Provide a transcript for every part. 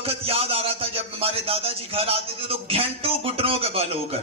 وقت یاد آ رہا تھا جب ہمارے دادا جی گھر آتے تھے تو گھنٹوں گھٹنوں کے بل ہو کر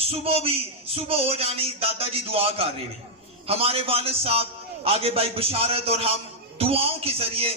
صبح ہو جانی دادا جی دعا کر رہے ہیں. ہمارے والد صاحب آگے بھائی بشارت اور ہم دعاؤں کے ذریعے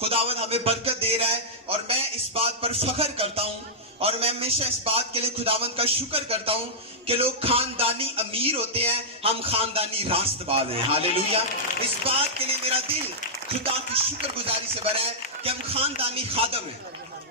خداوند ہمیں برکت دے رہا ہے. اور میں اس بات پر فخر کرتا ہوں اور میں ہمیشہ اس بات کے لیے خداوند کا شکر کرتا ہوں کہ لوگ خاندانی امیر ہوتے ہیں, ہم خاندانی راست باز ہیں. ہاللویا. اس بات کے لیے میرا دل خدا کی شکر گزاری سے بھرا ہے کہ ہم خاندانی خادم ہیں.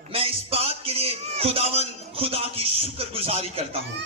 میں اس بات کے لیے خدا کی شکر گزاری کرتا ہوں.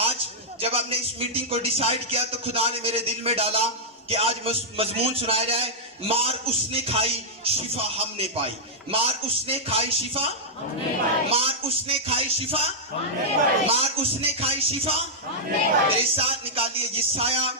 آج جب ہم نے اس میٹنگ کو ڈیسائیڈ کیا تو خدا نے میرے دل میں ڈالا کہ آج مضمون سنایا جائے, مار اس نے کھائی شفا ہم نے پائی. مار اس نے کھائی شفا, مار اس نے کھائی شفا, مار اس نے کھائی شفا. میرے ساتھ نکالیے یسایہ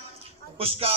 اس کا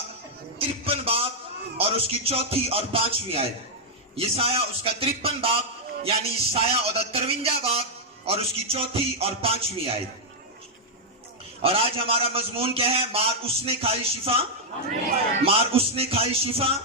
53 باب اور اس کی 4 اور 5 آیت. یسایہ اس کا 53 باب یعنی یسایہ اور 53 باب اور اس کی 4 اور 5 آیت. اور آج ہمارا مضمون کیا ہے؟ مار اس نے کھائی شفا, مار اس نے کھائی شفا,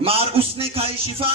مار اس نے کھائی شفا.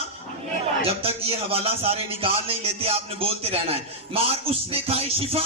جب تک یہ حوالہ سارے نکال نہیں لیتے آپ نے بولتے رہنا ہے, مار اس نے کھائی شفا.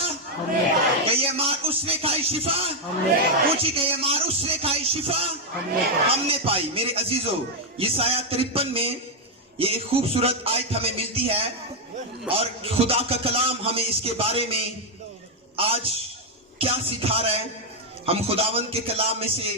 کہیے مار اس نے کھائی شفا. پوچھیے کہیے مار اس نے کھائی شفا ہم نے پائی. میرے عزیزو, یسایہ 53 میں یہ ایک خوبصورت آیت ہمیں ملتی ہے اور خدا کا کلام ہمیں اس کے بارے میں آج کیا سکھا رہا ہے. ہم خداوند کے کلام میں سے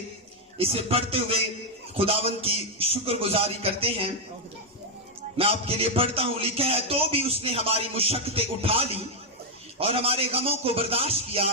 اسے پڑھتے ہوئے خداوند کی شکر گزاری کرتے ہیں. میں آپ کے لیے پڑھتا ہوں. لکھا ہے, تو بھی اس نے ہماری مشقتیں اٹھا لی اور ہمارے غموں کو برداشت کیا,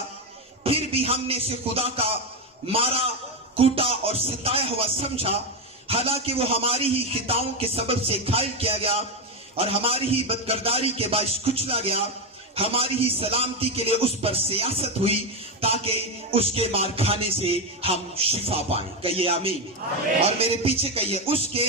پھر بھی ہم نے اسے خدا کا مارا کوٹا اور ستایا ہوا سمجھا. حالانکہ وہ ہماری ہی خطاؤں کے سبب سے گھائل کیا گیا اور ہماری ہی بدکرداری کے باعث کچلا گیا. ہماری ہی سلامتی کے لیے اس پر سیاست ہوئی تاکہ اس کے مار کھانے سے ہم شفا پائیں. کہیے آمین. اور میرے پیچھے کہیے, اس کے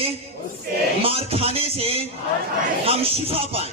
مار کھانے سے ہم شفا پائیں.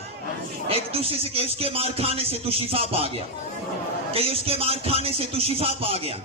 ایک دوسرے سے کہ اس کے مار کھانے سے تو شفا پا گیا. کہیے اس کے مار کھانے سے تو شفا پا گیا.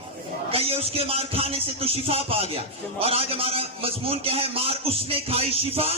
کہیے اس کے مار کھانے سے تو شفا پا گیا. اور آج ہمارا مضمون کیا ہے؟ مار اس نے کھائی شفا,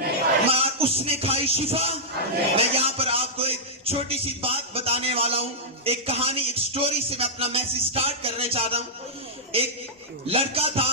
مار اس نے کھائی شفا. میں یہاں پر آپ کو ایک چھوٹی سی بات بتانے والا ہوں. ایک کہانی, ایک سٹوری سے میں اپنا میسج سٹارٹ کرنے چاہتا ہوں. ایک لڑکا تھا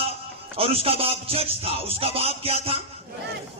اور اس کا باپ جج تھا. اس کا باپ کیا تھا؟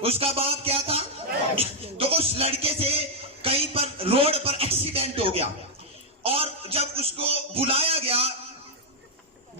اس کا باپ کیا تھا؟ تو اس لڑکے سے کہیں پر روڈ پر ایکسیڈنٹ ہو گیا اور جب اس کو بلایا گیا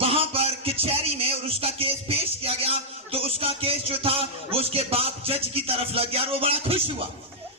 وہاں پر کچہری میں اور اس کا کیس پیش کیا گیا تو اس کا کیس جو تھا وہ اس کے باپ جج کی طرف لگ گیا اور وہ بڑا خوش ہوا.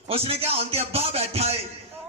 اس نے کہا ان کے ابا بیٹھا ہے,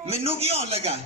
منو کیوں لگا.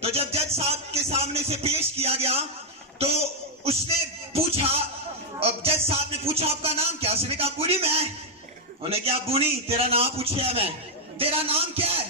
تو جب جج صاحب کے سامنے سے پیش کیا گیا تو اس نے پوچھا, جج صاحب نے پوچھا آپ کا نام کیا؟ اس نے کہا پوری میں. انہوں نے کہا بونی تیرا نام پوچھا میں, تیرا نام کیا ہے؟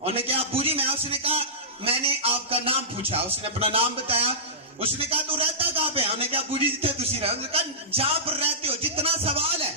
انہوں نے کہا پوری میں. اس نے کہا میں نے آپ کا نام پوچھا. اس نے اپنا نام بتایا. اس نے کہا تو رہتا کہاں پہ؟ انہوں نے کہا پوری جتنے تسی رہے. انہوں نے کہا جہاں پر رہتے ہو جتنا سوال ہے.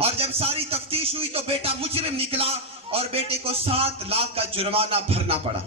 اور جب ساری تفتیش ہوئی تو بیٹا مجرم نکلا اور بیٹے کو 7 لاکھ کا جرمانہ بھرنا پڑا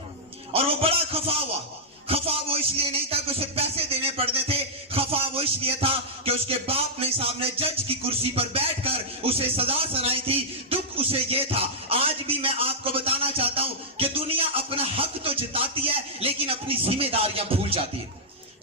اور وہ بڑا خفا ہوا. خفا وہ اس لیے نہیں تھا کہ اسے پیسے دینے پڑتے تھے, خفا وہ اس لیے تھا کہ اس کے باپ نے سامنے جج کی کرسی پر بیٹھ کر اسے سزا سنائی تھی. دکھ اسے یہ تھا. آج بھی میں آپ کو بتانا چاہتا ہوں کہ دنیا اپنا حق تو جتاتی ہے لیکن اپنی ذمہ داریاں بھول جاتی ہے.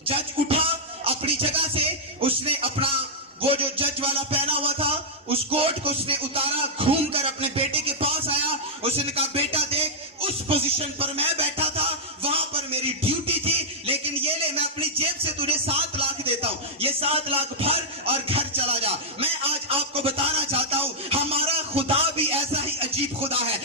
جج اٹھا اپنی جگہ سے, اس نے اپنا وہ جو جج والا پہنا ہوا تھا اس کوٹ کو اس نے اتارا, گھوم کر اپنے بیٹے کے پاس آیا. اس نے کہا بیٹا دیکھ, اس پوزیشن پر میں بیٹھا تھا وہاں پر میری ڈیوٹی تھی, لیکن یہ لے میں اپنی جیب سے تجھے 7 لاکھ دیتا ہوں, یہ 7 لاکھ بھر اور گھر چلا جا. میں آج آپ کو بتانا چاہتا ہوں ہمارا خدا بھی ایسا ہی عجیب خدا ہے.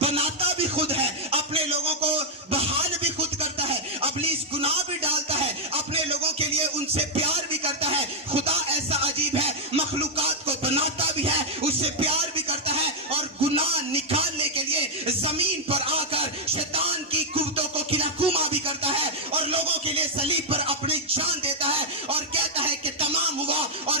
بناتا بھی خود ہے, اپنے لوگوں کو بحال بھی خود کرتا ہے, اپنی اس گناہ بھی ڈالتا ہے, اپنے لوگوں کے لیے ان سے پیار بھی کرتا ہے. خدا ایسا عجیب ہے, مخلوقات کو بناتا بھی ہے, اس سے پیار بھی کرتا ہے اور گناہ نکالنے کے لیے زمین پر آ کر شیطان کی قوتوں کو کناکوما بھی کرتا ہے اور لوگوں کے لیے صلیب پر اپنی جان دیتا ہے اور کہتا ہے کہ تمام ہوا. اور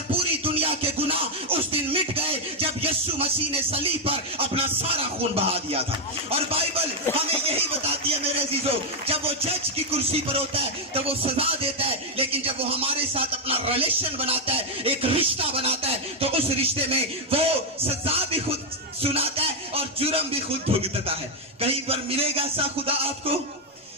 پوری دنیا کے گناہ اس دن مٹ گئے جب یسوع مسیح نے صلیب پر اپنا سارا خون بہا دیا تھا. اور بائبل ہمیں یہی بتاتی ہے میرے अजीजों, जब वो जज की कुर्सी पर होता है तो वो सजा देता है, लेकिन जब वो हमारे साथ अपना रिलेशन बनाता है, एक रिश्ता बनाता है, तो उस रिश्ते में वो सजा भी खुद सुनाता है और जुर्म भी खुद भुगतता है। कहीं पर मिलेगा ऐसा खुदा आपको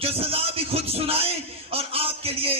जो सजा भी खुद सुनाए और आपके लिए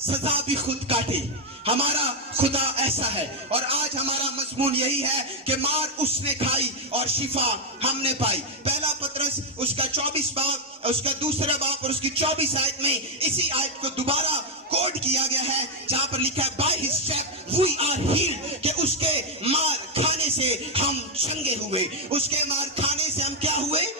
सजा भी खुद काटे? हमारा खुदा ऐसा है। और आज हमारा मजमून यही है कि मार उसने खाई और शिफा हमने पाई। पहला पतरस उसका 24 बाब, उसका दूसरा बाब और उसकी 24 आयत में इसी आयत को दोबारा कोड किया गया है, जहां पर लिखा है by his stripes we are healed, कि उसके मार खाने से हम चंगे हुए। उसके मार खाने से हम क्या हुए?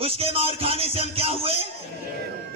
उसके मार खाने से हम क्या हुए?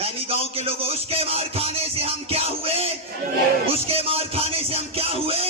बैनी गांव के लोगों, उसके मार खाने से हम क्या हुए? उसके मार खाने से हम क्या हुए?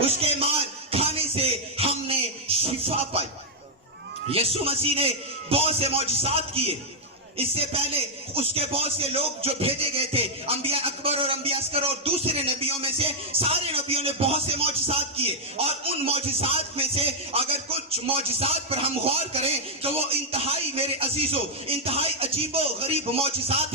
उसके मार खाने से हमने शिफा पाई। यीशु मसीह ने बहुत से मौजज़ात किए। इससे पहले उसके बहुत से लोग जो भेजे गए थे, अंबिया अकबर और अंबिया अस्कर और दूसरे नबियों में से सारे नबियों ने बहुत से मौजज़ात किए। और उन मौजज़ात में से अगर कुछ मौजज़ात पर हम गौर करें तो वो इंतहाई, मेरे अजीजों, इंतहाई अजीबो गरीब मौजज़ात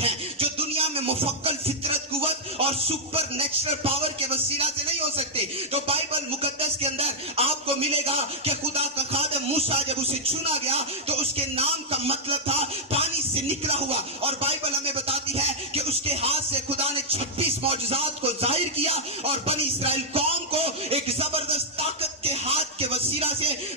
हैं जो दुनिया में मुफक्कल फितरत, कुव्वत और सुपर नेचुरल पावर के वसीला से नहीं हो सकते। तो बाइबल मुकद्दस के अंदर आपको मिलेगा कि खुदा का खादम मूसा जब उसे चुना गया तो उसके नाम का मतलब था पानी से निकला हुआ। और बाइबल हमें बताती है कि उसके हाथ से खुदा ने 36 मौजज़ात को जाहिर किया और बनी इस्राएल कौम को एक जबरदस्त ताकत के हाथ के वसीला से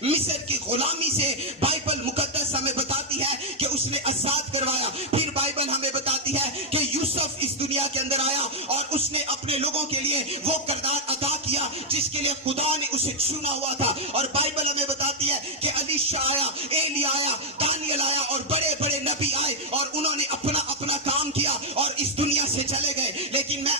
मिस्र की गुलामी से बाइबल मुकद्दस हमें बताती है कि उसने आजाद करवाया। फिर बाइबल हमें बताती है कि यूसुफ इस दुनिया के अंदर आया और उसने अपने लोगों के लिए वो किरदार अदा किया जिसके लिए खुदा ने उसे चुना हुआ था। और बाइबल हमें बताती है कि अलीशा आया, एलिया आया, दानियल आया और बड़े बड़े नबी आए और उन्होंने अपना अपना काम किया और इस दुनिया से चले गए। लेकिन मैं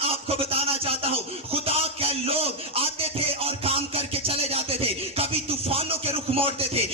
आपको बताना चाहता हूं, खुदा के लोग आते थे और काम करके चले जाते थे। कभी तूफानों के रुख मोड़ते थे,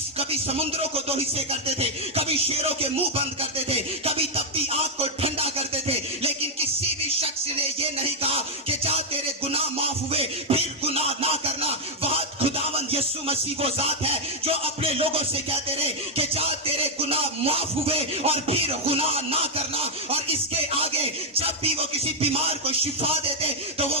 कभी समुद्रों को दो हिस्से करते थे, कभी शेरों के मुंह बंद करते थे, कभी तपती आग को ठंडा करते थे। लेकिन किसी भी शख्स ने ये नहीं कहा कि जा तेरे गुनाह माफ हुए फिर गुनाह ना करना। वह खुदावंद यीशु मसीह वो जात है जो अपने लोगों से कहते रहे कि जा तेरे गुनाह माफ हुए और फिर गुनाह ना करना। और इसके आगे जब भी वो किसी बीमार को शिफा देते तो वो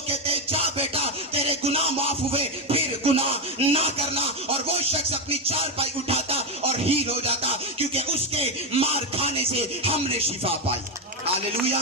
कहते जा बेटा तेरे गुनाह माफ हुए फिर गुनाह ना करना। और वो शख्स अपनी चारपाई उठाता और हील हो जाता, क्योंकि उसके मार खाने से हमने शिफा पाई। हालेलुया।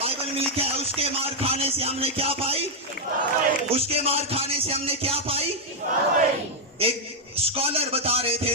बाइबल में लिखा है उसके मार खाने से हमने क्या पाई? उसके मार खाने से हमने क्या पाई? एक स्कॉलर बता रहे थे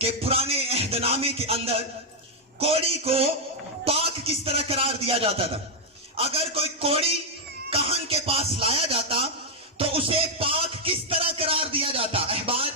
कि पुराने अहदनामे के अंदर कोड़ी को पाक किस तरह करार दिया जाता था। अगर कोई कोड़ी कहन के पास लाया जाता तो उसे पाक किस तरह करार दिया जाता? अखबार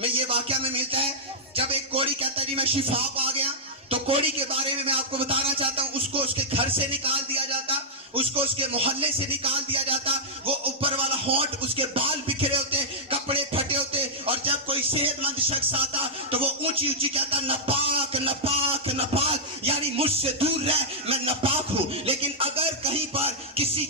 में ये वाकया में मिलता है, जब एक कोड़ी कहता है जी मैं शिफा पा गया, तो कोड़ी के बारे में मैं आपको बताना चाहता हूं, उसको उसके घर से निकाल दिया जाता, उसको उसके मोहल्ले से निकाल दिया जाता। वो ऊपर वाला होंठ, उसके बाल बिखरे होते, कपड़े फटे होते, और जब कोई सेहतमंद शख्स आता तो वो ऊंची ऊंची कहता नपाक नपाक नपाक, यानी मुझसे दूर रह, मैं नपाक हूं। लेकिन अगर कहीं पर किसी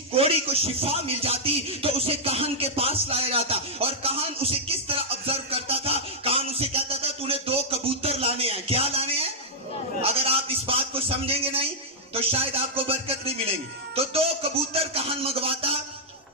कोड़ी को शिफा मिल जाती तो उसे कहन के पास लाया जाता। और कहन उसे किस तरह ऑब्जर्व करता था? कहन उसे कहता था तूने 2 कबूतर लाने हैं। क्या लाने हैं? अगर आप इस बात को समझेंगे नहीं तो शायद आपको बरकत नहीं मिलेगी। तो 2 कबूतर कहन मंगवाता,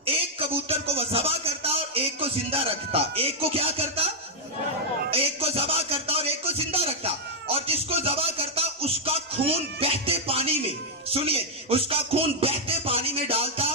एक कबूतर को वह ज़बा करता और एक को जिंदा रखता। एक को क्या करता? एक को ज़बा करता और एक को जिंदा रखता। और जिसको ज़बा करता उसका खून बहते पानी में, सुनिए, उसका खून बहते पानी में डालता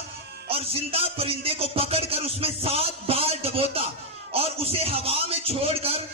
और जिंदा परिंदे को पकड़कर उसमें 7 बार डबोता और उसे हवा में छोड़कर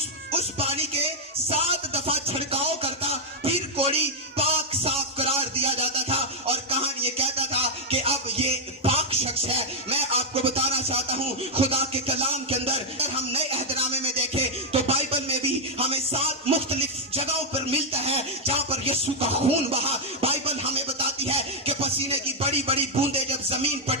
उस पानी के 7 दफा छिड़काव करता। फिर कोड़ी पाक साफ करार दिया जाता था और कहानी ये कहता था कि अब ये पाक शख्स है। मैं आपको बताना चाहता हूं, खुदा के कलाम के अंदर अगर हम नए अहदनामे में देखें तो बाइबल में भी हमें 7 मुख्तलिफ जगहों पर मिलता है जहां पर यीशु का खून बहा। बाइबल हमें बताती है कि पसीने की बड़ी बड़ी बूंदें जब जमीन पर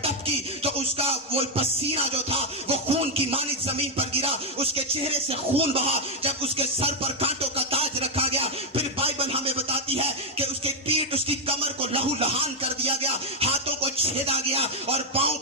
टपकी तो उसका वो पसीना जो था वो खून की मानित जमीन पर गिरा, उसके चेहरे से खून बहा। जब उसके सर पर कांटों का ताज रखा गया, फिर बाइबल हमें बताती है कि उसके पीठ, उसकी कमर को लहू लहान कर दिया गया, हाथों को छेदा गया और पांव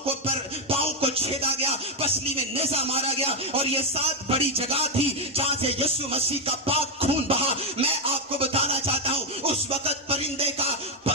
को छेदा गया, पसली में नेजा मारा गया। और ये 7 बड़ी जगह थी जहां से यीशु मसीह का पाक खून बहा। मैं आपको बताना चाहता हूं उस उस वक्त परिंदे का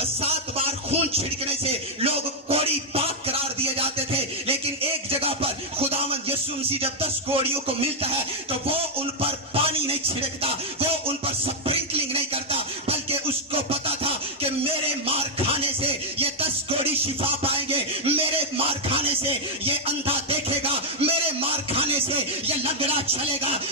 7 बार खून छिड़कने से लोग कोड़ी पाक करार दिए जाते थे, लेकिन एक जगह पर खुदावंद यीशु मसीह जब 10 कोड़ियों को मिलता है तो वो उन पर पानी नहीं छिड़कता, वो उन पर स्प्रिंकलिंग नहीं करता, बल्कि उसको पता था कि मेरे मार खाने से ये 10 कोड़ी शिफा पाएंगे, मेरे मार खाने से ये अंधा देखेगा, मेरे मार खाने से ये लंगड़ा चलेगा,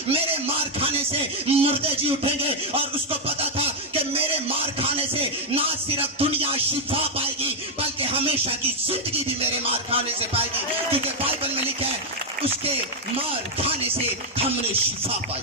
मेरे मार खाने से मुर्दे जी उठेंगे। और उसको पता था कि मेरे मार खाने से ना सिर्फ दुनिया शिफा पाएगी बल्कि हमेशा की जिंदगी भी मेरे मार खाने से पाएगी, क्योंकि बाइबल में लिखा है उसके मार खाने से हमने शिफा पाई।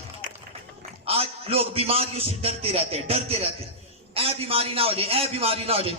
आज लोग बीमारियों से डरते रहते हैं, ऐ बीमारी ना हो जाए, ऐ बीमारी ना हो जाए।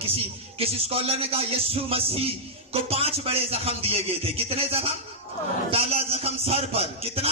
किसी स्कॉलर ने कहा यीशु मसीह को 5 बड़े जख्म दिए गए थे। कितने जख्म? पहला जख्म सर पर, कितना?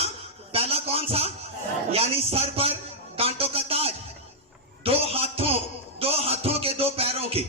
पहला कौन सा? यानी सर पर कांटों का ताज, 2 हाथों के 2 पैरों के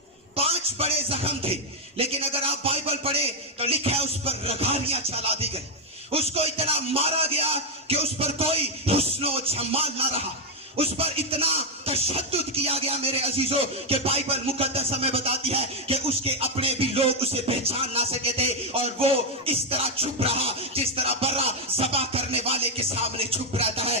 5 बड़े जख्म थे। लेकिन अगर आप बाइबल पढ़े तो लिखा है उस पर रखारियां चला दी गई, उसको इतना मारा गया कि उस पर कोई हुस्नो जमाल ना रहा, उस पर इतना तशद्दुद किया गया मेरे अजीजों कि बाइबल मुकद्दस हमें बताती है कि उसके अपने भी लोग उसे पहचान ना सके थे, और वो इस तरह छुप रहा जिस तरह बर्रा ज़बह करने वाले के सामने छुप रहता है,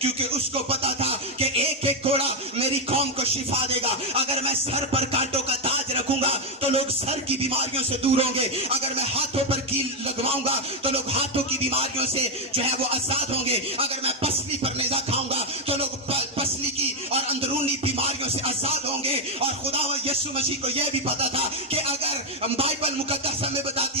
क्योंकि उसको पता था कि एक एक कोड़ा मेरी कौम को शिफा देगा। अगर मैं सर पर कांटों का ताज रखूंगा तो लोग सर की बीमारियों से दूर होंगे, अगर मैं हाथों पर कील लगवाऊंगा तो लोग हाथों की बीमारियों से जो है वो आजाद होंगे, अगर मैं पसली पर नेज़ा खाऊंगा तो लोग पसली की और अंदरूनी बीमारियों से आजाद होंगे। और खुदावंद यीशु मसीह को यह भी पता था कि अगर बाइबल मुकद्दस हमें बताती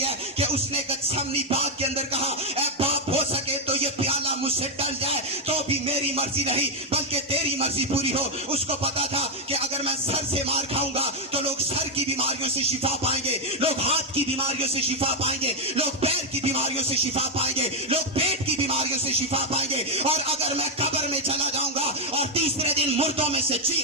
है कि उसने गतसमनी बाग के अंदर कहा, ऐ बाप हो सके तो ये प्याला मुझसे टल जाए तो भी मेरी मर्जी नहीं बल्कि तेरी मर्जी पूरी हो। उसको पता था कि अगर मैं सर से मार खाऊंगा तो लोग सर की बीमारियों से शिफा पाएंगे, लोग हाथ की बीमारियों से शिफा पाएंगे, लोग पैर की बीमारियों से शिफा पाएंगे, लोग पेट की बीमारियों से शिफा पाएंगे। और अगर मैं कब्र में चला जाऊंगा और तीसरे दिन मुर्दों में से जी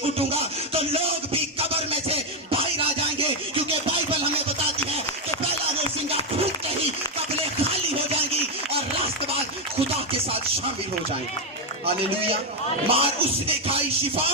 उठूंगा तो लोग भी कब्र में से बाहर आ जाएंगे, क्योंकि बाइबल हमें बताती है कि पहला नरसिंगा फूटते ही कब्रें खाली हो जाएंगी और रास्तबाज खुदा के साथ शामिल हो जाएंगे। हालेलुया। मार उसने खाई शिफा,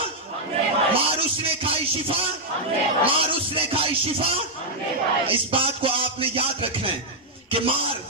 मार उसने खाई शिफा, मार उसने खाई शिफा। इस बात को आपने याद रखना है कि मार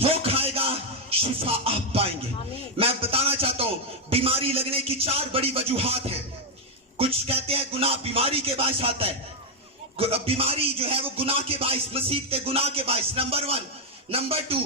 वो खाएगा, शिफा आप पाएंगे। मैं बताना चाहता हूं बीमारी लगने की 4 बड़ी वजूहात हैं। कुछ कहते हैं गुनाह बीमारी के बायस आता है, बीमारी जो है वो गुनाह के बायस, मुसीबतें गुनाह के बायस, नंबर 1। नंबर 2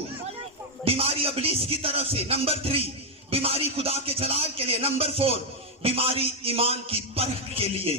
बीमारी इब्लीस की तरफ से, नंबर 3 बीमारी खुदा के जलाल के लिए, नंबर 4 बीमारी ईमान की परख के लिए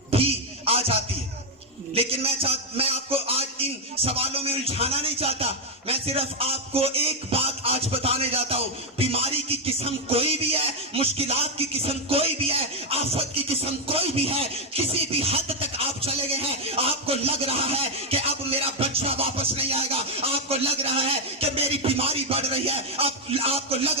भी आ जाती है। लेकिन मैं आपको आज इन सवालों में उलझाना नहीं चाहता, मैं सिर्फ आपको एक बात आज बताने जाता हूं। बीमारी की किस्म कोई भी है, मुश्किलात की किस्म कोई भी है, आफत की किस्म कोई भी है, किसी भी हद तक आप चले गए हैं, आपको लग रहा है कि अब मेरा बच्चा वापस नहीं आएगा, आपको लग रहा है कि मेरी बीमारी बढ़ रही है, आपको लग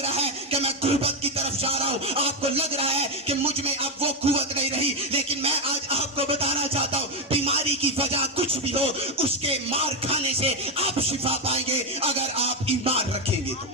रहा है कि मैं गुर्बत की तरफ जा रहा हूं, आपको लग रहा है कि मुझ में अब वो कुव्वत नहीं रही। लेकिन मैं आज आपको बताना चाहता हूं बीमारी की वजह कुछ भी हो, उसके मार खाने से आप शिफा पाएंगे अगर आप ईमान रखेंगे तो।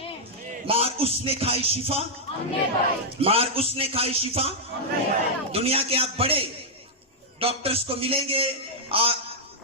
मार उसने खाई शिफा, मार उसने खाई शिफा। दुनिया के आप बड़े डॉक्टर्स को मिलेंगे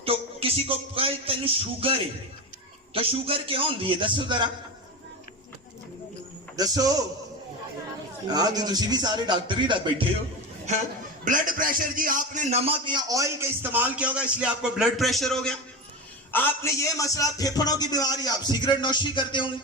तो किसी को कहे तेन शुगर है तो शुगर क्यों होती है, दसो जरा दसो। हाँ तो तुसी भी सारे डॉक्टर ही बैठे हो। हाँ? ब्लड प्रेशर जी, आपने नमक या ऑयल का इस्तेमाल किया होगा इसलिए आपको ब्लड प्रेशर हो गया। आपने ये मसला, फेफड़ों की बीमारी, आप सिगरेट नोशी करते होंगे।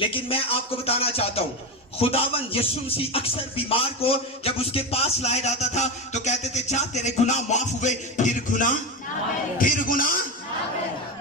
लेकिन मैं आपको बताना चाहता हूं खुदावंद यीशु मसीह अक्सर बीमार को जब उसके पास लाया जाता था तो कहते थे जा तेरे गुनाह माफ हुए, फिर गुनाह।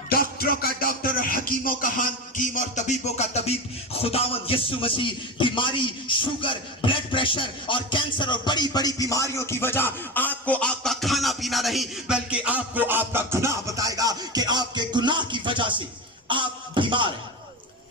डॉक्टरों का डॉक्टर, हकीमों का हकीम और तबीबों का तबीब खुदावंद यीशु मसीह बीमारी, शुगर, ब्लड प्रेशर और कैंसर और बड़ी बड़ी बीमारियों की वजह आपको आपका खाना पीना नहीं बल्कि आपको आपका गुनाह बताएगा कि आपके गुनाह की वजह से आप बीमार हैं।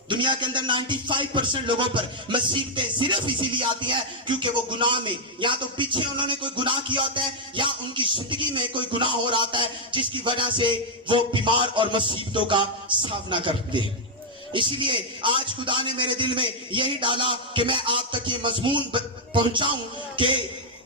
दुनिया के अंदर 95% लोगों पर मुसीबतें सिर्फ इसीलिए आती हैं क्योंकि वो गुनाह में, या तो पीछे उन्होंने कोई गुनाह किया होता है या उनकी जिंदगी में कोई गुनाह हो रहा होता है जिसकी वजह से वो बीमार और मुसीबतों का सामना करते हैं। इसीलिए आज खुदा ने मेरे दिल में यही डाला कि मैं आप तक ये मजमून पहुंचाऊं कि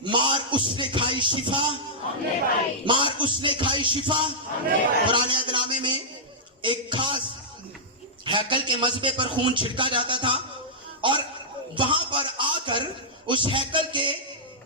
मार उसने खाई शिफा, मार उसने खाई शिफा। पुराने अहदनामे में एक खास हैकल के मजबे पर खून छिड़का जाता था और वहां पर आकर उस हैकल के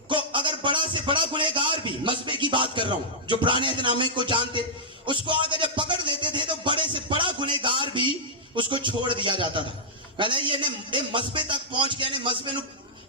को अगर बड़ा से बड़ा गुनहगार भी, मजबे की बात कर रहा हूं, जो पुराने अहदनामे को जानते, उसको आकर जब पकड़ लेते थे तो बड़े से बड़ा गुनहगार भी उसको छोड़ दिया जाता था। कहना ये मजबे तक पहुंच गया, मजबे नु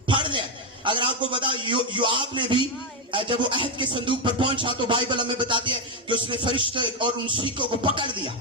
फड़ लिया। अगर आपको बता योआब ने भी जब वो अहद के संदूक पर पहुंचा तो बाइबल हमें बताती है कि उसने फरिश्ते और उन सीखों को पकड़ लिया।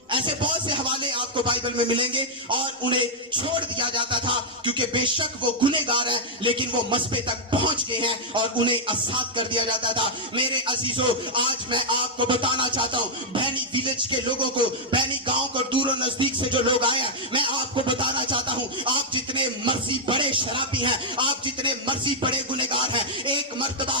ऐसे बहुत से हवाले आपको बाइबल में मिलेंगे और उन्हें छोड़ दिया जाता था क्योंकि बेशक वो गुनहगार हैं लेकिन वो मसबे तक पहुंच गए हैं और उन्हें आजाद कर दिया जाता था। मेरे अजीजों, आज मैं आपको बताना चाहता हूं, भैनी विलेज के लोगों को, भैनी गांव को दूर और नजदीक से जो लोग आए हैं, मैं आपको बताना चाहता हूं, आप जितने मर्जी बड़े शराबी हैं, आप जितने मर्जी बड़े गुनहगार हैं, एक मर्तबा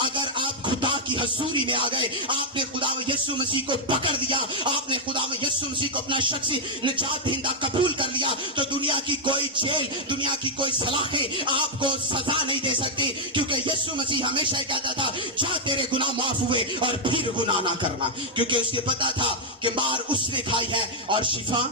अगर आप खुदा की हजूरी में आ गए, आपने खुदा यीशु मसीह को पकड़ दिया, आपने खुदा यीशु मसीह को अपना शख्सी निजात दहिंदा कबूल कर लिया, तो दुनिया की कोई जेल, दुनिया की कोई सलाखें आपको सजा नहीं दे सकती, क्योंकि यीशु मसीह हमेशा ही कहता था, जा तेरे गुनाह माफ हुए और फिर गुनाह ना करना, क्योंकि उसके पता था कि मार उसने खाई है और शिफा,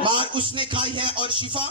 मार उसने खाई है और शिफा,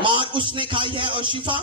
मार उसने खाई है और शिफा,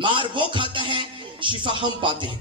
मार वो खाता है, शिफा हम पाते हैं।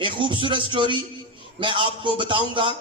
एक खूबसूरत स्टोरी मैं आपको बताऊंगा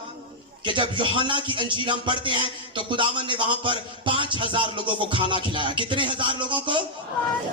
कि जब यूहन्ना की अंजील हम पढ़ते हैं तो खुदावन ने वहां पर 5000 लोगों को खाना खिलाया। कितने हजार लोगों को?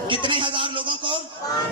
कितने हजार लोगों को?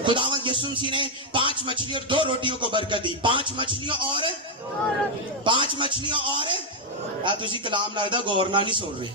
खुदावन यीशु मसीह ने 5 मछली और 2 रोटियों को बरकत दी। 5 मछलियों और तुझी कलाम लगता गौरना नहीं सुन रहे।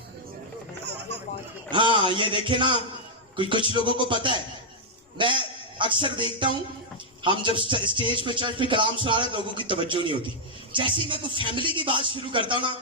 हाँ, ये देखे ना, कुछ लोगों को पता है, मैं अक्सर देखता हूं, हम जब स्टेज पे चर्च पे कलाम सुना रहे लोगों की तवज्जो नहीं होती। जैसे ही मैं कोई फैमिली की बात शुरू करता हूं ना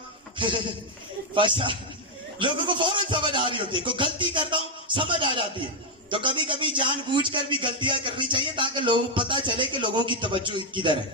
लोगों को फौरन समझ आ रही होती है, कोई गलती करता हूं समझ आ जाती है। तो कभी कभी जानबूझकर भी गलतियां करनी चाहिए ताकि लोगों को पता चले कि लोगों की तवज्जो किधर है।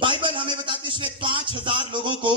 बाइबल हमें बताती है उसने 5000 लोगों को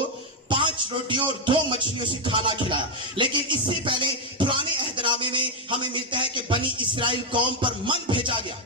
5 रोटियों और 2 मछलियों से खाना खिलाया। लेकिन इससे पहले पुराने अहदनामे में हमें मिलता है कि बनी इस्राएल कौम पर मन भेजा गया।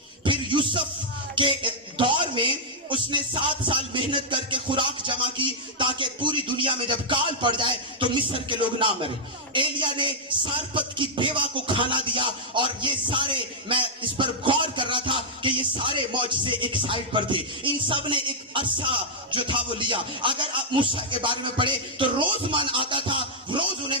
फिर यूसुफ के दौर में उसने 7 साल मेहनत करके खुराक जमा की ताकि पूरी दुनिया में जब काल पड़ जाए तो मिस्र के लोग ना मरे। एलिया ने सारपत की बेवा को खाना दिया और ये सारे, मैं इस पर गौर कर रहा था कि ये सारे मौजज़े एक साइड पर थे। इन सब ने एक अरसा जो था वो लिया। अगर आप मूसा के बारे में पढ़े तो रोज मन आता था, रोज उन्हें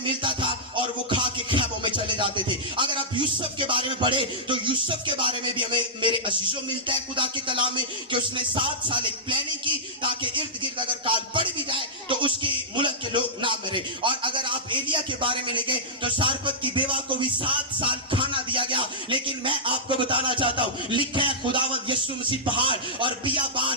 मिलता था और वो खा के खैबों में चले जाते थे। अगर आप यूसुफ के बारे में पढ़े तो यूसुफ के बारे में भी हमें मेरे अजीजों मिलता है खुदा के कलाम में कि उसने 7 साल एक प्लानिंग की ताकि इर्द गिर्द अगर काल पड़ भी जाए तो उसकी मुल्क के लोग ना मरे। और अगर आप एलिया के बारे में लिखे तो सारपत की बेवा को भी 7 साल खाना दिया गया। लेकिन मैं आपको बताना चाहता हूं, लिखा है खुदावंद यीशु मसीह पहाड़ और बियाबान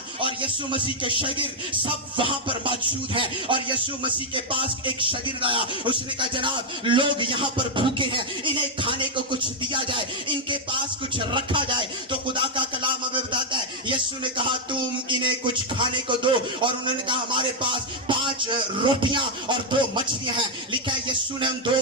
और यीशु मसीह के शागिर्द सब वहां पर मौजूद हैं। और यीशु मसीह के पास एक शागिर्द आया, उसने कहा जनाब लोग यहाँ पर भूखे हैं, इन्हें खाने को कुछ दिया जाए, इनके पास कुछ रखा जाए। तो खुदा का कलाम हमें बताता है, यीशु ने कहा तुम इन्हें कुछ खाने को दो, और उन्होंने कहा हमारे पास 5 रोटियां और 2 मछलियां हैं। लिखा है यीशु ने उन 2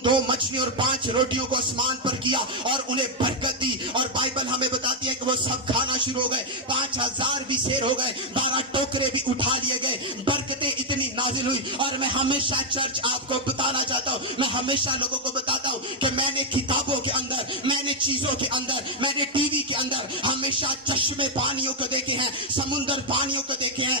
मछलियों और 5 रोटियों को आसमान पर किया और उन्हें बरकत दी। और बाइबल हमें बताती है कि वो सब खाना शुरू हो गए। 5000 भी शेर हो गए, 12 टोकरे भी उठा लिए गए, बरकतें इतनी नाजिल हुई। और मैं हमेशा चर्च आपको बताना चाहता हूं, मैं हमेशा लोगों को बताता हूं कि मैंने किताबों के अंदर, मैंने चीजों के अंदर, मैंने टीवी के अंदर हमेशा चश्मे पानियों को देखे हैं, समुंदर पानियों को देखे हैं,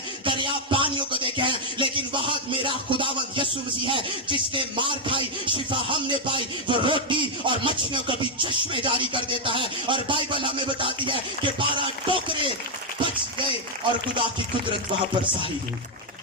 दरिया पानियों को देखे हैं, लेकिन वहां मेरा खुदावंद यीशु मसीह है जिसने मार खाई, शिफा हमने पाई। वो रोटी और मछलियों को भी चश्मे जारी कर देता है। और बाइबल हमें बताती है कि 12 टोकरे बच गए और खुदा की कुदरत वहां पर जाहिर हुई।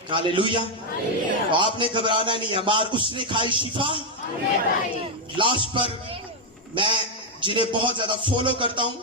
हालेलुया। तो आपने घबराना नहीं है, मार उसने खाई, शिफा। लास्ट पर मैं जिन्हें बहुत ज्यादा फॉलो करता हूं,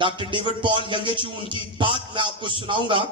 डॉक्टर डेविड पॉल यंगेचू, उनकी बात मैं आपको सुनाऊंगा।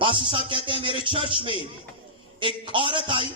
पास्टर साहब कहते हैं मेरे चर्च में एक औरत आई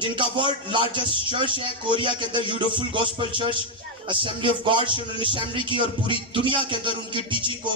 जिनका वर्ल्ड लार्जेस्ट चर्च है कोरिया के अंदर, Yoido Full gospel church assembly of God से उन्होंने असेंबली की और पूरी दुनिया के अंदर उनकी टीचिंग को,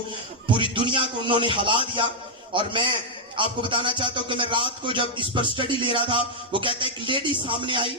पूरी दुनिया को उन्होंने हिला दिया। और मैं आपको बताना चाहता हूं कि मैं रात को जब इस पर स्टडी ले रहा था, वो कहता है एक लेडी सामने आई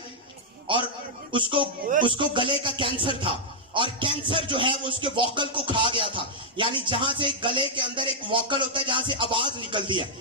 और उसको गले का कैंसर था اور کینسر جو ہے وہ اس کے ووکل کو کھا گیا تھا. یعنی جہاں سے گلے کے اندر ایک ووکل ہوتا ہے جہاں سے آواز نکلتی ہے,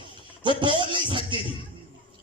وہ بول نہیں سکتی تھی.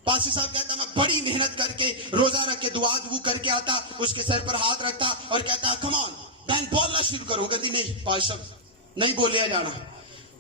پاسٹر صاحب کہتا میں بڑی محنت کر کے روزہ رکھ کے دعا کر کے آتا, اس کے سر پر ہاتھ رکھتا اور کہتا کم آن بہن بولنا شروع کرو. کہتی نہیں پاسٹر صاحب نہیں بولیا جانا.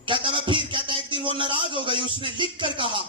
کہتا میں پھر کہتا ایک دن وہ ناراض ہو گئی, اس نے لکھ کر کہا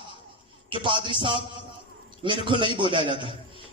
کہ پادری صاحب میرے کو نہیں بولا جاتا.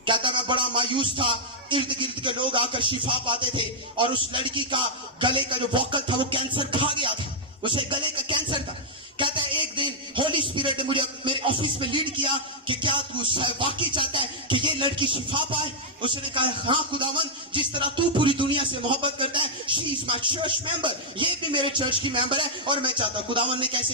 کہتا میں بڑا مایوس تھا, ارد گرد کے لوگ آ کر شفا پاتے تھے اور اس لڑکی کا گلے کا جو ووکل تھا وہ کینسر کھا گیا تھا, اسے گلے کا کینسر تھا. کہتا ہے ایک دن ہولی اسپرٹ نے مجھے میرے آفس میں لیڈ کیا کہ کیا تو واقعی چاہتا ہے کہ یہ لڑکی شفا پائے. اس نے کہا ہاں خداوند جس طرح تو پوری دنیا سے محبت کرتا ہے, شی از مائی چرچ ممبر, یہ بھی میرے چرچ کی ممبر ہے اور میں چاہتا ہوں. خداوند نے کیسے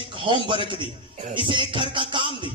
ایک ہوم ورک دی, اسے ایک گھر کا کام دی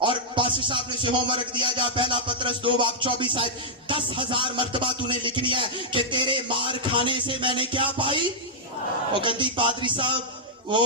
اور پاسٹر صاحب نے اسے ہوم ورک دیا جا پہلا پطرس 2:24 آیت 10,000 مرتبہ تو نے لکھنی ہے کہ تیرے مار کھانے سے میں نے کیا پائی. وہ کہتی پادری صاحب وہ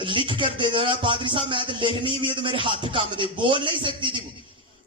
لکھ کر دے دے رہا, پادری صاحب میں تو لکھنی بھی ہے تو میرے ہاتھ کام دے, بول نہیں سکتی تھی وہ.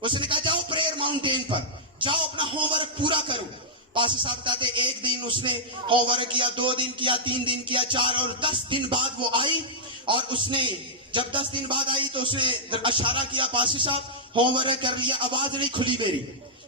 اس نے کہا جاؤ پریئر ماؤنٹین پر جاؤ اپنا ہوم ورک پورا کرو. پاسٹر صاحب کہتے ایک دن اس نے ہوم ورک کیا, 2 دن کیا, 3 دن کیا, 4 اور 10 دن بعد وہ آئی اور اس نے جب 10 دن بعد آئی تو اس نے اشارہ کیا پاسٹر صاحب ہوم ورک کر لیا, آواز نہیں کھلی میری.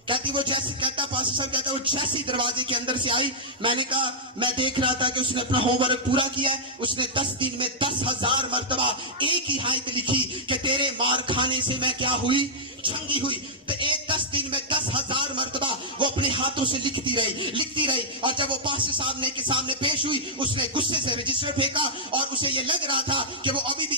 کہتی وہ جیسے کہتا پاسٹر صاحب کہتا وہ جیسی دروازے کے اندر سے آئی, میں نے کہا میں دیکھ رہا تھا کہ اس نے اپنا ہوم ورک پورا کیا ہے. اس نے 10 دن میں 10,000 مرتبہ ایک ہی آیت لکھی کہ تیرے مار کھانے سے میں کیا ہوئی, چھنگی ہوئی. تو ایک 10 دن میں 10,000 مرتبہ وہ اپنے ہاتھوں سے لکھتی رہی اور جب وہ پاسٹر صاحب نے کے سامنے پیش ہوئی اس نے غصے سے رجسٹر پھینکا اور اسے یہ لگ رہا تھا کہ وہ ابھی بھی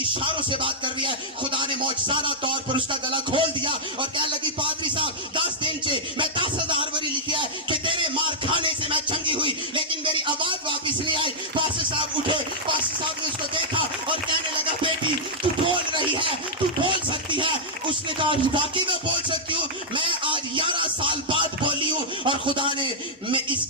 اشاروں سے بات کر رہی ہے. خدا نے معجزانہ طور پر اس کا گلا کھول دیا اور کہنے لگی پادری صاحب 10 دن سے میں 10,000 باری لکھیا ہے کہ تیرے مار کھانے سے میں چھنگی ہوئی لیکن میری آواز واپس نہیں آئی. پاسٹر صاحب اٹھے, پاسٹر صاحب نے اس کو دیکھا اور کہنے لگا بیٹی تو بول رہی ہے, تو بول سکتی ہے. اس نے کہا واقعی میں بول سکتی ہوں, میں آج 11 سال بعد بولی ہوں اور خدا نے میں اس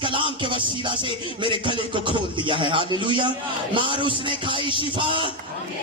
کلام کے وسیلہ سے میرے گلے کو کھول دیا ہے. ہاللویا. مار اس نے کھائی شفا,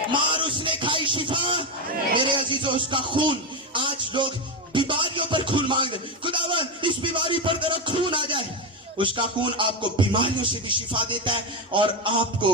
مار اس نے کھائی شفا. میرے عزیزو اس کا خون, آج لوگ بیماریوں پر خون مانگ رہے, خداوند اس بیماری پر ذرا خون آ جائے. اس کا خون آپ کو بیماریوں سے بھی شفا دیتا ہے اور آپ کو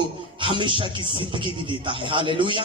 ہمیشہ کی زندگی بھی دیتا ہے. ہاللویا.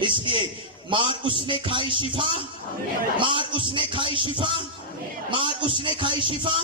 اس لیے مار اس نے کھائی شفا, مار اس نے کھائی شفا, مار اس نے کھائی شفا.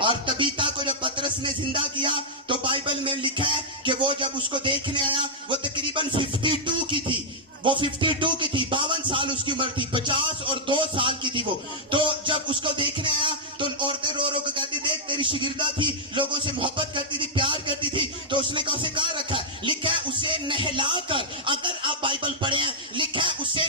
اور طبیعہ کو جب پطرس نے زندہ کیا تو بائبل میں لکھا ہے کہ وہ جب اس کو دیکھنے آیا وہ تقریباً 52 کی تھی, وہ 52 کی تھی, 52 سال اس کی عمر تھی, 50 اور 2 سال کی تھی وہ. تو جب اس کو دیکھنے آیا تو عورتیں رو رو کے کہتی دیکھ تیری شاگردہ تھی, لوگوں سے محبت کرتی تھی, پیار کرتی تھی. تو اس نے اسے کہاں رکھا ہے, لکھا ہے اسے نہلا کر, اگر آپ بائبل پڑھیں ہیں لکھا ہے اسے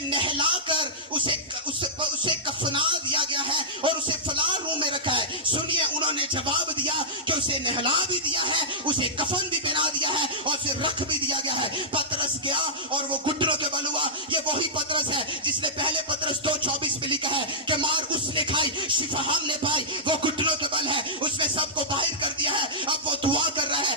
نہلا کر اسے کفنا دیا گیا ہے اور اسے فلاں روم میں رکھا ہے. سنیے انہوں نے جواب دیا کہ اسے نہلا بھی دیا ہے, اسے کفن بھی پہنا دیا ہے اور اسے رکھ بھی دیا گیا ہے. پطرس گیا اور وہ گھٹنوں کے بل ہوا. یہ وہی پطرس ہے جس نے پہلے پطرس 2:24 میں لکھا ہے کہ مار اس نے کھائی شفا ہم نے پائی. وہ گھٹنوں کے بل ہے, اس نے سب کو باہر کر دیا ہے. اب وہ دعا کر رہا ہے,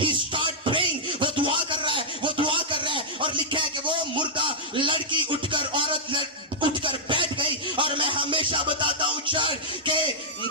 ہی اسٹارٹ پریئنگ, وہ دعا کر رہا ہے, وہ دعا کر رہا ہے. اور لکھا ہے کہ وہ مردہ لڑکی اٹھ کر, عورت اٹھ کر بیٹھ گئی. اور میں ہمیشہ بتاتا ہوں چرچ کہ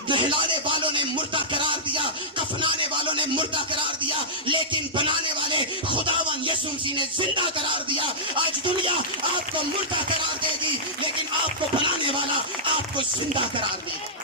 نہلانے والوں نے مردہ قرار دیا, کفنانے والوں نے مردہ قرار دیا, لیکن بنانے والے خداوند یسوع مسیح نے زندہ قرار دیا. آج دنیا آپ کو مردہ قرار دے گی لیکن آپ کو بنانے والا آپ کو زندہ قرار دے گا.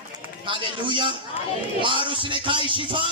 ہاللویا. اور اس نے کھائی شفا.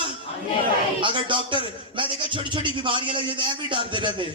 اگر ڈاکٹر, میں دیکھا چھوٹی چھوٹی بیماریاں لگ جاتی ہیں بھی ڈرتے رہتے,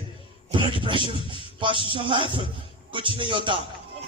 بلڈ پریشر, کچھ نہیں ہوتا.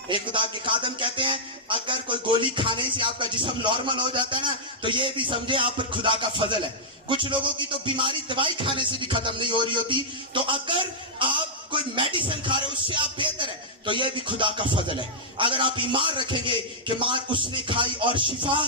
ایک خدا کے خادم کہتے ہیں اگر کوئی گولی کھانے سے آپ کا جسم نارمل ہو جاتا ہے نا تو یہ بھی سمجھے آپ پر خدا کا فضل ہے. کچھ لوگوں کی تو بیماری دوائی کھانے سے بھی ختم نہیں ہو رہی ہوتی. تو اگر آپ کوئی میڈیسن کھا رہے اس سے آپ بہتر ہے تو یہ بھی خدا کا فضل ہے. اگر آپ ایمان رکھیں گے کہ مار اس نے کھائی اور شفا,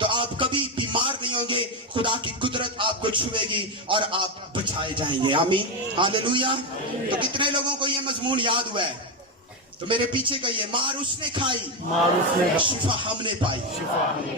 تو آپ کبھی بیمار نہیں ہوں گے. خدا کی قدرت آپ کو چھوئے گی اور آپ بچائے جائیں گے. آمین. ہاللویا. تو کتنے لوگوں کو یہ مضمون یاد ہوا ہے؟ تو میرے پیچھے کہیے مار اس نے کھائی, شفا ہم نے پائی.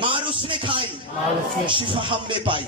مار اس نے کھائی, شفا ہم نے پائی.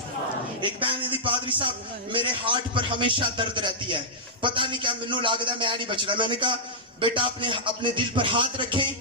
ایک بہن دی پادری صاحب میرے ہارٹ پر ہمیشہ درد رہتی ہے, پتہ نہیں کیا مینوں لگدا میں نہیں بچنا. میں نے کہا بیٹا اپنے دل پر ہاتھ رکھیں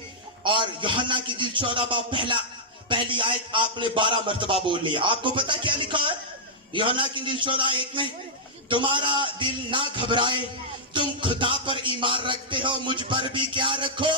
اور یوحنا کی انجیل 14 باب پہلی آیت آپ نے 12 مرتبہ بولنی ہے. آپ کو پتہ کیا لکھا ہے؟ यूहन्ना की इंजील 14:1 में, तुम्हारा दिल ना घबराए, तुम खुदा पर ईमान रखते हो, मुझ पर भी क्या रखो।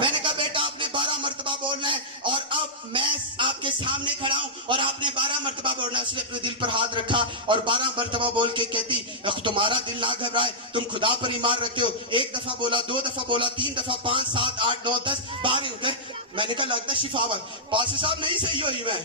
मैंने कहा बेटा आपने 12 मर्तबा बोलना है, और अब मैं आपके सामने खड़ा हूं और आपने 12 मर्तबा बोलना है। उसने अपने दिल पर हाथ रखा और 12 मर्तबा बोल के कहती, तुम्हारा दिल ना घबराए, तुम खुदा पर ईमान रखते हो। 1 दफा बोला, 2 दफा बोला, 3 दफा, 5, 7, 8, 9, 10, 12 हो गए। मैंने कहा लगता शिफावन पास्टर साहब नहीं सही हुई, मैं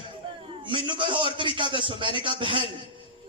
मैनू कोई और तरीका दसो। मैंने कहा बहन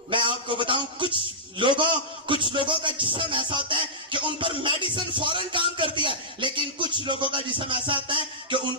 मैं आपको बताऊं, कुछ लोगों का जिस्म ऐसा होता है कि उन पर मेडिसिन फौरन काम करती है, लेकिन कुछ लोगों का जिस्म ऐसा होता है कि उन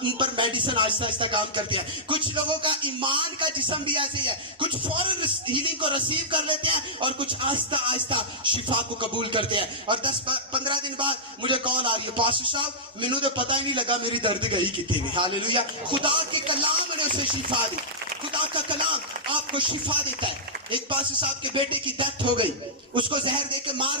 पर मेडिसिन आहिस्ता आहिस्ता काम करती है। कुछ लोगों का ईमान का जिस्म भी ऐसे ही है, कुछ फौरन हीलिंग को रिसीव कर लेते हैं और कुछ आहिस्ता आहिस्ता शिफा को कबूल करते हैं। और 10-15 दिन बाद मुझे कॉल आ रही है, पास्टर साहब मैनू तो पता ही नहीं लगा मेरी दर्द गई कितनी। हालेलुया, खुदा के कलाम ने उसे शिफा दी। खुदा का कलाम आपको शिफा देता है। एक पास्टर साहब के बेटे की डेथ हो गई, उसको जहर दे के मार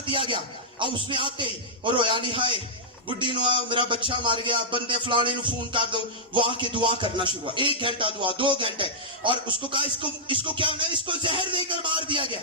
दिया गया। अब उसने आते ही और रोया नहीं, हाय बुड्ढी नु मेरा बच्चा मार गया, बंदे फलाने नु फोन कर दो। वो आके दुआ करना शुरू हुआ, 1 घंटा दुआ, 2 घंटे, और उसको कहा इसको क्या होना है, इसको जहर देकर मार दिया गया।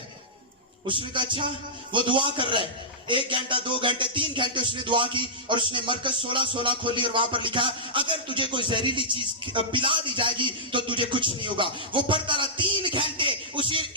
उसने कहा अच्छा। वो दुआ कर रहा है, 1 घंटा, 2 घंटे, 3 घंटे उसने दुआ की, और उसने मरकज 16-16 खोली और वहां पर लिखा, अगर तुझे कोई जहरीली चीज पिला दी जाएगी तो तुझे कुछ नहीं होगा। वो पढ़ता रहा 3 घंटे,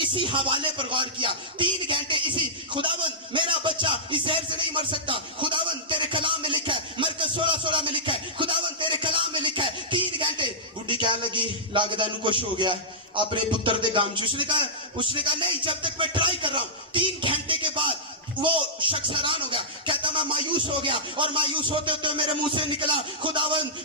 इसी हवाले पर गौर किया, 3 घंटे इसी, खुदावंद मेरा बच्चा इस जहर से नहीं मर सकता, खुदावंद तेरे कलाम में लिखा है, मरकज 16-16 में लिखा है, खुदावंद तेरे कलाम में लिखा है। 3 घंटे बुढ़ी क्या लगी, लागदा नु कुछ हो गया अपने पुत्र दे गाम। उसने कहा नहीं, जब तक मैं ट्राई कर रहा हूं। 3 घंटे के बाद वो शख्स हैरान हो गया, कहता मैं मायूस हो गया, और मायूस होते होते मेरे मुंह से निकला, खुदावंद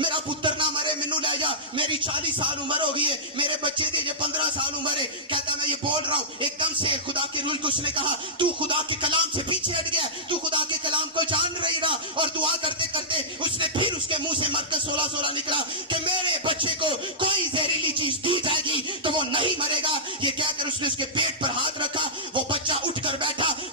मेरा पुत्र ना मरे, मैनू ले जा, मेरी 40 साल उम्र हो गई है, मेरे बच्चे दी 15 साल उम्र है। कहता मैं ये बोल रहा हूं, एकदम से खुदा के रूल को उसने कहा, तू खुदा के कलाम से पीछे हट गया, तू खुदा के कलाम को जान नहीं रहा। और दुआ करते करते उसने फिर उसके मुंह से मरकज 16-16 निकला कि मेरे बच्चे को कोई जहरीली चीज दी जाएगी तो वो नहीं मरेगा। ये कहकर उसने उसके पेट पर हाथ रखा, वो बच्चा उठकर बैठा,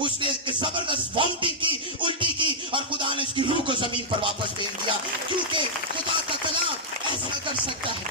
उसने जबरदस्त वॉमिटिंग की, उल्टी की, और खुदा ने उसकी रूह को जमीन पर वापस भेज दिया। क्योंकि खुदा का कलाम ऐसा कर सकता है,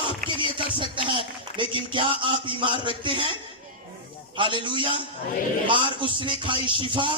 आपके लिए कर सकता है। लेकिन क्या आप ईमान रखते हैं? हालेलुया। मार उसने खाई शिफा,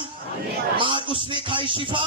मार उसने खाई शिफा।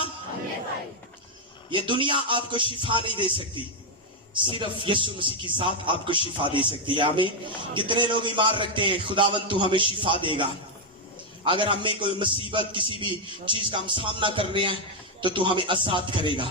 ये दुनिया आपको शिफा नहीं दे सकती, सिर्फ यीशु मसीह की जात आपको शिफा दे सकती है। आमीन। कितने लोग ईमान रखते हैं खुदावंद तू हमें शिफा देगा, अगर हमें कोई मुसीबत किसी भी चीज का हम सामना कर रहे हैं तो तू हमें आजाद करेगा।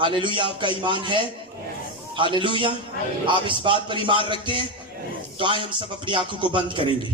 हालेलुया। आपका ईमान है? हालेलुया। आप इस बात पर ईमान रखते हैं? तो आए हम सब अपनी आंखों को बंद करेंगे।